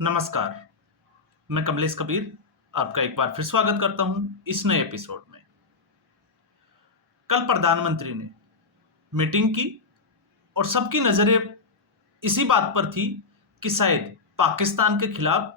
नमस्कार, मैं कमलेश कबीर आपका एक बार फिर स्वागत करता हूं इस नए एपिसोड में। कल प्रधानमंत्री ने मीटिंग की और सबकी नज़रें इसी बात पर थी कि शायद पाकिस्तान के खिलाफ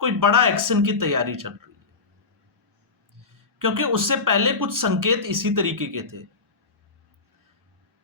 कोई बड़ा एक्शन की तैयारी चल रही है, क्योंकि उससे पहले कुछ संकेत इसी तरीके के थे।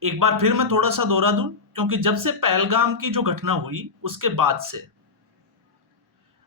एक बार फिर मैं थोड़ा-सा दोहरा दूं, क्योंकि जब से पहलगाम की जो घटना हुई, उसके बाद से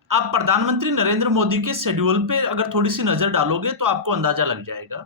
आप प्रधानमंत्री नरेंद्र मोदी के शेड्यूल पे अगर थोड़ी-सी नज़र डालोगे तो आपको अंदाज़ा लग जाएगा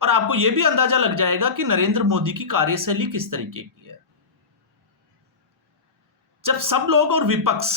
और आपको यह भी अंदाज़ा लग जाएगा कि नरेंद्र मोदी की कार्यशैली किस तरीके की है। जब सब लोग और विपक्ष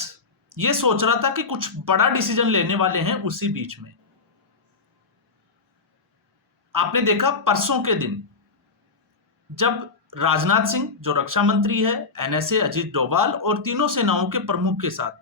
ये सोच रहा था कि कुछ बड़ा डिसीजन लेने वाले हैं, उसी बीच में आपने देखा परसों के दिन जब राजनाथ सिंह जो रक्षा मंत्री है, एनएसए अजीत डोभाल और तीनों सेनाओं के प्रमुख के साथ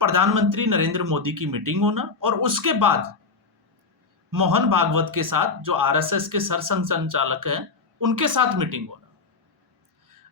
प्रधानमंत्री नरेंद्र मोदी की मीटिंग होना और उसके बाद मोहन भागवत के साथ जो आरएसएस के सरसंघचालक हैं, उनके साथ मीटिंग होना।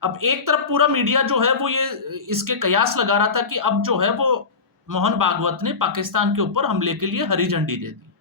अब एक तरफ पूरा मीडिया जो है वो ये इसके कयास लगा रहा था कि अब जो है वो मोहन भागवत ने पाकिस्तान के ऊपर हमले के लिए हरी झंडी दे दी,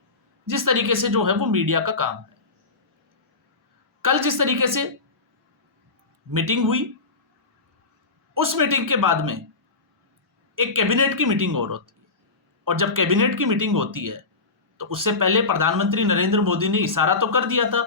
जिस तरीके से जो है वो मीडिया का काम है। कल जिस तरीके से मीटिंग हुई, उस मीटिंग के बाद में एक कैबिनेट की मीटिंग और होती है और जब कैबिनेट की मीटिंग होती है तो उससे पहले प्रधानमंत्री नरेंद्र मोदी ने इशारा तो कर दिया था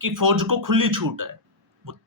कि फौज को खुली छूट है, वो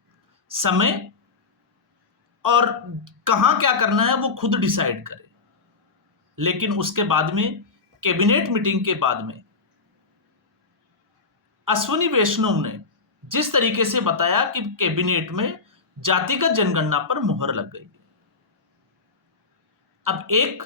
समय और कहां क्या करना है वो खुद डिसाइड करे। लेकिन उसके बाद में कैबिनेट मीटिंग के बाद में अश्विनी वैष्णव ने जिस तरीके से बताया कि कैबिनेट में जातिगत जनगणना पर मुहर लग गई। अब एक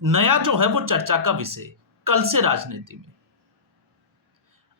नया जो है वो चर्चा का विषय कल से राजनीति में,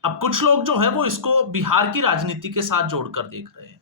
अब कुछ लोग जो है वो इसको बिहार की राजनीति के साथ जोड़कर देख रहे हैं।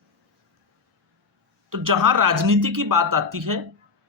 तो जहां राजनीति की बात आती है,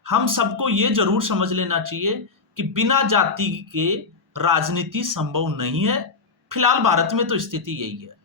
हम सबको ये जरूर समझ लेना चाहिए कि बिना जाति के राजनीति संभव नहीं है। फिलहाल भारत में तो स्थिति यही है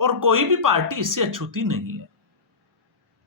और कोई भी पार्टी इससे अछूती नहीं है।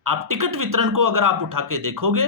आप टिकट वितरण को अगर आप उठा के देखोगे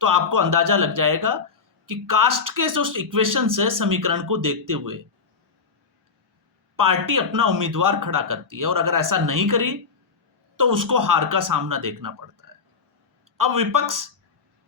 तो आपको अंदाजा लग जाएगा कि कास्ट के जो इक्वेशन है, समीकरण को देखते हुए पार्टी अपना उम्मीदवार खड़ा करती है और अगर ऐसा नहीं करी तो उसको हार का सामना देखना पड़ता है। अब विपक्ष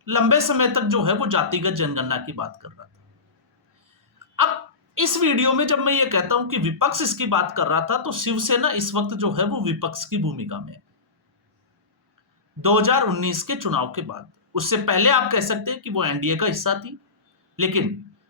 लंबे समय तक जो है वो जातिगत जनगणना की बात कर रहा था। अब इस वीडियो में जब मैं ये कहता हूं कि विपक्ष इसकी बात कर रहा था, तो शिवसेना इस वक्त जो है वो विपक्ष की भूमिका में है 2019 के चुनाव के बाद। उससे पहले आप कह सकते हैं कि वो एनडीए का हिस्सा थी, लेकिन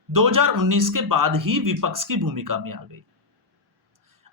2019 के बाद ही विपक्ष की भूमिका में आ गई।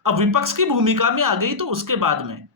अब विपक्ष की भूमिका में आ गई तो उसके बाद में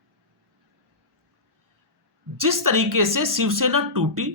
जिस तरीके से शिवसेना टूटी,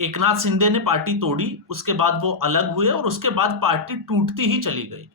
एकनाथ शिंदे ने पार्टी तोड़ी, उसके बाद वो अलग हुए और उसके बाद पार्टी टूटती ही चली गई।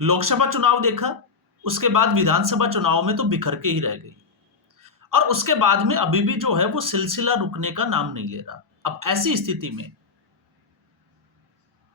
लोकसभा चुनाव देखा, उसके बाद विधानसभा चुनाव में तो बिखर के ही रह गई और उसके बाद में अभी भी जो है वो सिलसिला रुकने का नाम नहीं ले रहा। अब ऐसी स्थिति में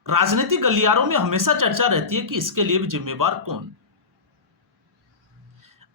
राजनीतिक गलियारों में हमेशा चर्चा रहती है कि इसके लिए भी जिम्मेवार कौन।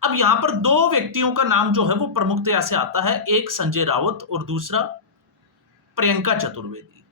अब यहां पर दो व्यक्तियों का नाम जो है वो प्रमुखतया से आता है, एक संजय राउत और दूसरा प्रियंका चतुर्वेदी।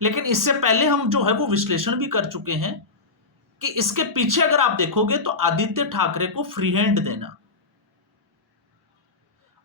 लेकिन इससे पहले हम जो है वो विश्लेषण भी कर चुके हैं कि इसके पीछे अगर आप देखोगे तो आदित्य ठाकरे को फ्री हैंड देना,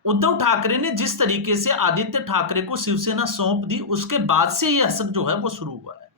उद्धव ठाकरे ने जिस तरीके से आदित्य ठाकरे को शिवसेना सौंप दी, उसके बाद से यह असर जो है वो शुरू हुआ है।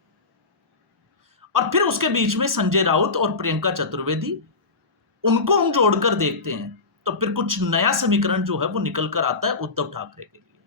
और फिर उसके बीच में संजय राउत और प्रियंका चतुर्वेदी, उनको हम जोड़कर देखते हैं तो फिर कुछ नया समीकरण जो है वो निकल कर आता है उद्धव ठाकरे के लिए।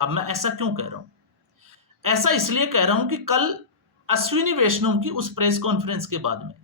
अब मैं ऐसा क्यों कह रहा हूं? ऐसा इसलिए कह रहा हूं कि कल अश्विनी वैष्णव की उस प्रेस कॉन्फ्रेंस के बाद में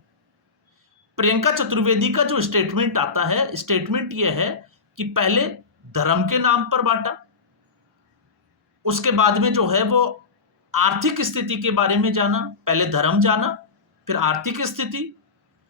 प्रियंका चतुर्वेदी का जो स्टेटमेंट आता है, स्टेटमेंट यह है कि पहले धर्म के नाम पर बांटा, उसके बाद में जो है वो आर्थिक स्थिति के बारे में जाना, पहले धर्म जाना, फिर आर्थिक स्थिति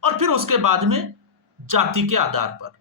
और फिर उसके बाद में जाति के आधार पर।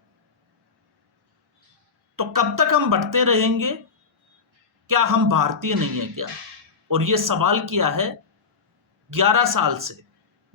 तो कब तक हम बढ़ते रहेंगे? क्या हम भारतीय नहीं है क्या? और यह सवाल किया है 11 साल से,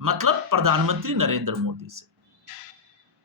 मतलब प्रधानमंत्री नरेंद्र मोदी से।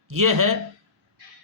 यह है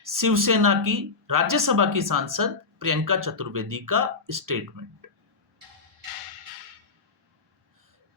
शिवसेना की राज्यसभा की सांसद प्रियंका चतुर्वेदी का स्टेटमेंट।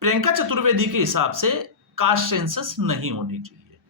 प्रियंका चतुर्वेदी के हिसाब से कास्ट सेंसस नहीं होनी चाहिए।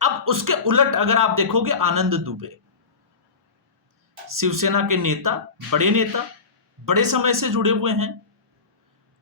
अब उसके उलट अगर आप देखोगे, आनंद दुबे शिवसेना के नेता, बड़े समय से जुड़े हुए हैं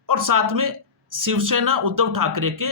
और साथ में शिवसेना उद्धव ठाकरे के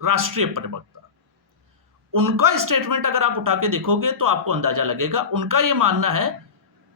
राष्ट्रीय प्रवक्ता, उनका स्टेटमेंट अगर आप उठा के देखोगे तो आपको अंदाजा लगेगा। उनका यह मानना है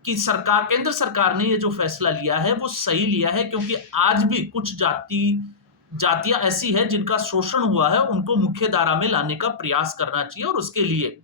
कि केंद्र सरकार ने यह जो फैसला लिया है वो सही लिया है, क्योंकि आज भी कुछ जातियां ऐसी है जिनका शोषण हुआ है, उनको मुख्य धारा में लाने का प्रयास करना चाहिए और उसके लिए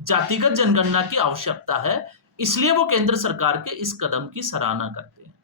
जातिगत जनगणना की आवश्यकता है। इसलिए वो केंद्र सरकार के इस कदम की सराहना करते हैं।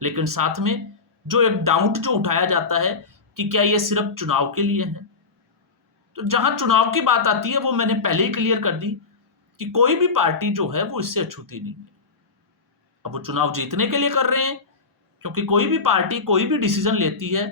लेकिन साथ में जो एक डाउट जो उठाया जाता है कि क्या ये सिर्फ चुनाव के लिए है, तो जहां चुनाव की बात आती है वो मैंने पहले ही क्लियर कर दी कि कोई भी पार्टी जो है वो इससे अछूती नहीं है। अब वो चुनाव जीतने के लिए कर रहे हैं, क्योंकि कोई भी पार्टी कोई भी डिसीजन लेती है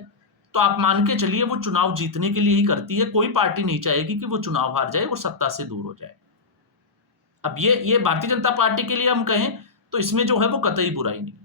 तो आप मान के चलिए वो चुनाव जीतने के लिए ही करती है। कोई पार्टी नहीं चाहेगी कि वो चुनाव हार जाए और सत्ता से दूर हो जाए। अब ये भारतीय जनता पार्टी के लिए हम कहें तो इसमें जो है वो कतई बुराई नहीं है।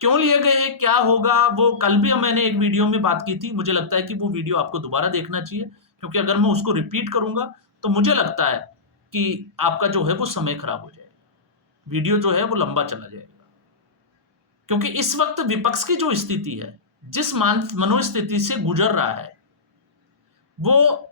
क्यों लिए गए, क्या होगा, वो कल भी मैंने एक वीडियो में बात की थी। मुझे लगता है कि वो वीडियो आपको दोबारा देखना चाहिए, क्योंकि अगर मैं उसको रिपीट करूंगा तो मुझे लगता है कि आपका जो है वो समय खराब हो जाएगा, वीडियो जो है वो लंबा चला जाएगा। क्योंकि इस वक्त विपक्ष की जो स्थिति है, जिस मनोस्थिति से गुजर रहा है, वो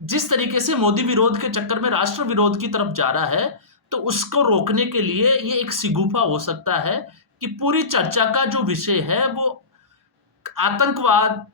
जिस तरीके से मोदी विरोध के चक्कर में राष्ट्र विरोध की तरफ जा रहा है, तो उसको रोकने के लिए ये एक सिगुफा हो सकता है कि पूरी चर्चा का जो विषय है वो आतंकवाद,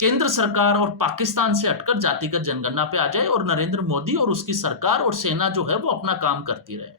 केंद्र सरकार और पाकिस्तान से हटकर जातिगत जनगणना पे आ जाए और नरेंद्र मोदी और उसकी सरकार और सेना जो है वो अपना काम करती रहे।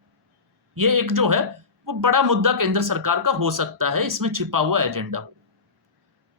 ये एक जो है वो बड़ा मुद्दा केंद्र सरकार का हो सकता है, इसमें छिपा हुआ एजेंडा हो।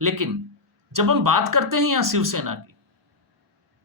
लेकिन जब हम बात करते हैं यहां शिवसेना की,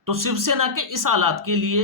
तो शिवसेना के इस हालात के लिए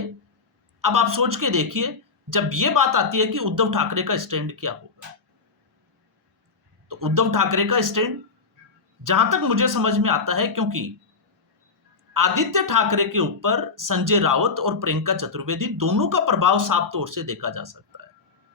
अब आप सोच के देखिए, जब यह बात आती है कि उद्धव ठाकरे का स्टैंड क्या होगा, तो उद्धव ठाकरे का स्टैंड जहां तक मुझे समझ में आता है, क्योंकि आदित्य ठाकरे के ऊपर संजय राउत और प्रियंका चतुर्वेदी दोनों का प्रभाव साफ तौर से देखा जा सकता है,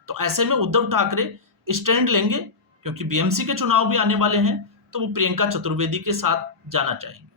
तो ऐसे में उद्धव ठाकरे स्टैंड लेंगे, क्योंकि बीएमसी के चुनाव भी आने वाले हैं, तो वो प्रियंका चतुर्वेदी के साथ जाना चाहेंगे।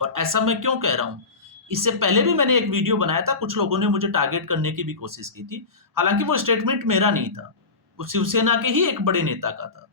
और ऐसा मैं क्यों कह रहा हूं, इससे पहले भी मैंने एक वीडियो बनाया था, कुछ लोगों ने मुझे टारगेट करने की भी कोशिश की थी। हालांकि वो स्टेटमेंट मेरा नहीं था, वो शिवसेना के ही एक बड़े नेता का था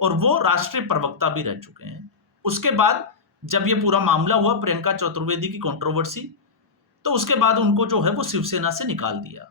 और वो राष्ट्रीय प्रवक्ता भी रह चुके हैं। उसके बाद जब ये पूरा मामला हुआ, प्रियंका चतुर्वेदी की कंट्रोवर्सी, तो उसके बाद उनको जो है वो शिवसेना से निकाल दिया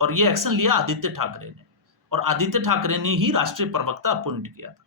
और ये एक्शन लिया आदित्य ठाकरे ने, और आदित्य ठाकरे ने ही राष्ट्रीय प्रवक्ता अपॉइंट किया था।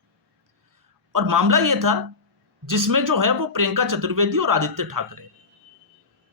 और मामला ये था जिसमें जो है वो प्रियंका चतुर्वेदी और आदित्य ठाकरे,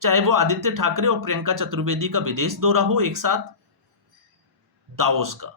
चाहे वो आदित्य ठाकरे और प्रियंका चतुर्वेदी का विदेश दौरा हो एक साथ, दावोस का,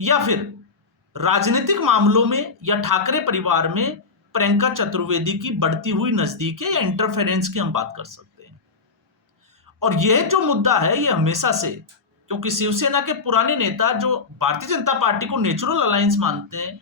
या फिर राजनीतिक मामलों में या ठाकरे परिवार में प्रियंका चतुर्वेदी की बढ़ती हुई नजदीकी या इंटरफेरेंस की हम बात कर सकते हैं। और यह जो मुद्दा है ये हमेशा से, क्योंकि शिवसेना के पुराने नेता जो भारतीय जनता पार्टी को नेचुरल अलायंस मानते हैं,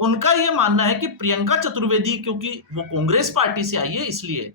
उनका यह मानना है कि प्रियंका चतुर्वेदी क्योंकि वो कांग्रेस पार्टी से आई है, इसलिए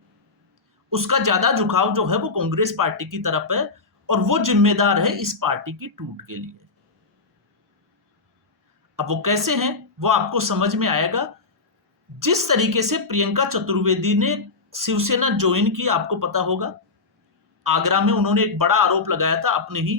उसका ज्यादा झुकाव जो है वो कांग्रेस पार्टी की तरफ है और वो जिम्मेदार है इस पार्टी की टूट के लिए। अब वो कैसे हैं वो आपको समझ में आएगा। जिस तरीके से प्रियंका चतुर्वेदी ने शिवसेना ज्वाइन की, आपको पता होगा, आगरा में उन्होंने एक बड़ा आरोप लगाया था अपने ही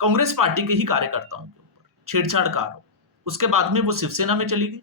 कांग्रेस पार्टी के ही कार्यकर्ताओं के ऊपर, छेड़छाड़ का आरोप। उसके बाद में वो शिवसेना में चली गई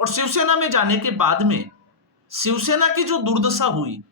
और शिवसेना में जाने के बाद में शिवसेना की जो दुर्दशा हुई,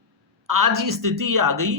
आज स्थिति ये आ गई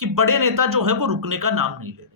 कि बड़े नेता जो है वो रुकने का नाम नहीं ले रहे।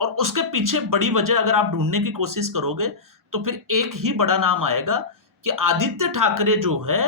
और उसके पीछे बड़ी वजह अगर आप ढूंढने की कोशिश करोगे तो फिर एक ही बड़ा नाम आएगा कि आदित्य ठाकरे जो है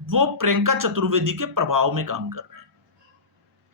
वो प्रियंका चतुर्वेदी के प्रभाव में काम कर रहे हैं।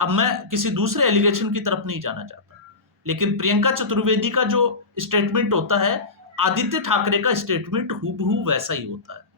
अब मैं किसी दूसरे एलिगेशन की तरफ नहीं जाना चाहता, लेकिन प्रियंका चतुर्वेदी का जो स्टेटमेंट होता है, आदित्य ठाकरे का स्टेटमेंट हूबहू वैसा ही होता है।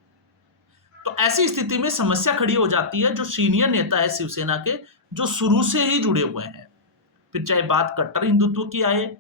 तो ऐसी स्थिति में समस्या खड़ी हो जाती है। जो सीनियर नेता है शिवसेना के, जो शुरू से ही जुड़े हुए हैं, फिर चाहे बात कट्टर हिंदुत्व की आए,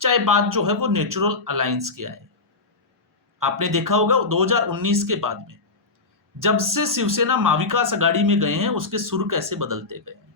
चाहे बात जो है वो नेचुरल अलायंस की आए। आपने देखा होगा 2019 के बाद में जब से शिवसेना महाविकास आघाड़ी में गए हैं, उसके सुर कैसे बदलते गए हैं।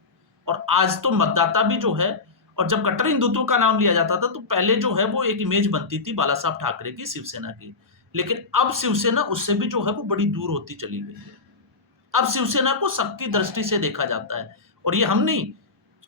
और आज तो मतदाता भी जो है, और जब कट्टर हिंदुत्व का नाम लिया जाता था तो पहले जो है वो एक इमेज बनती थी बालासाहब ठाकरे की, शिवसेना की। लेकिन अब शिवसेना उससे भी जो है वो बड़ी दूर होती चली गई है। अब शिवसेना को सबकी दृष्टि से देखा जाता है, और ये हम नहीं,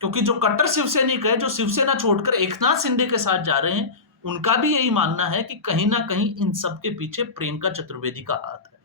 क्योंकि जो कट्टर शिवसैनिक है, जो शिवसेना छोड़कर एकनाथ शिंदे के साथ जा रहे हैं, उनका भी यही मानना है कि कहीं ना कहीं इन सब के पीछे प्रियंका चतुर्वेदी का हाथ है।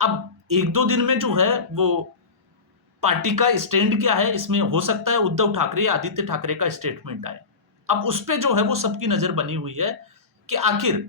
अब एक दो दिन में जो है वो पार्टी का स्टैंड क्या है, इसमें हो सकता है उद्धव ठाकरे या आदित्य ठाकरे का स्टेटमेंट आए। अब उस पे जो है वो सबकी नजर बनी हुई है कि आखिर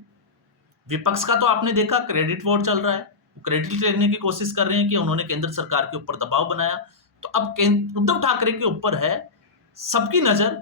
विपक्ष का तो आपने देखा क्रेडिट वॉर चल रहा है, क्रेडिट लेने की कोशिश कर रहे हैं कि उन्होंने केंद्र सरकार के ऊपर दबाव बनाया। तो अब उद्धव ठाकरे के ऊपर है सबकी नजर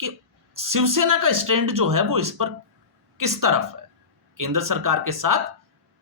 कि शिवसेना का स्टैंड जो है वो इस पर किस तरफ है, केंद्र सरकार के साथ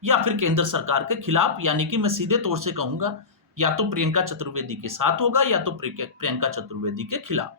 या फिर केंद्र सरकार के खिलाफ। यानी कि मैं सीधे तौर से कहूंगा, या तो प्रियंका चतुर्वेदी के साथ होगा या तो प्रियंका चतुर्वेदी के खिलाफ।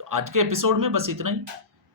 तो आज के एपिसोड में बस इतना ही।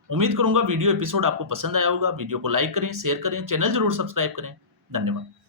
उम्मीद करूंगा वीडियो एपिसोड आपको पसंद आया होगा। वीडियो को लाइक करें, शेयर करें, चैनल जरूर सब्सक्राइब करें। धन्यवाद।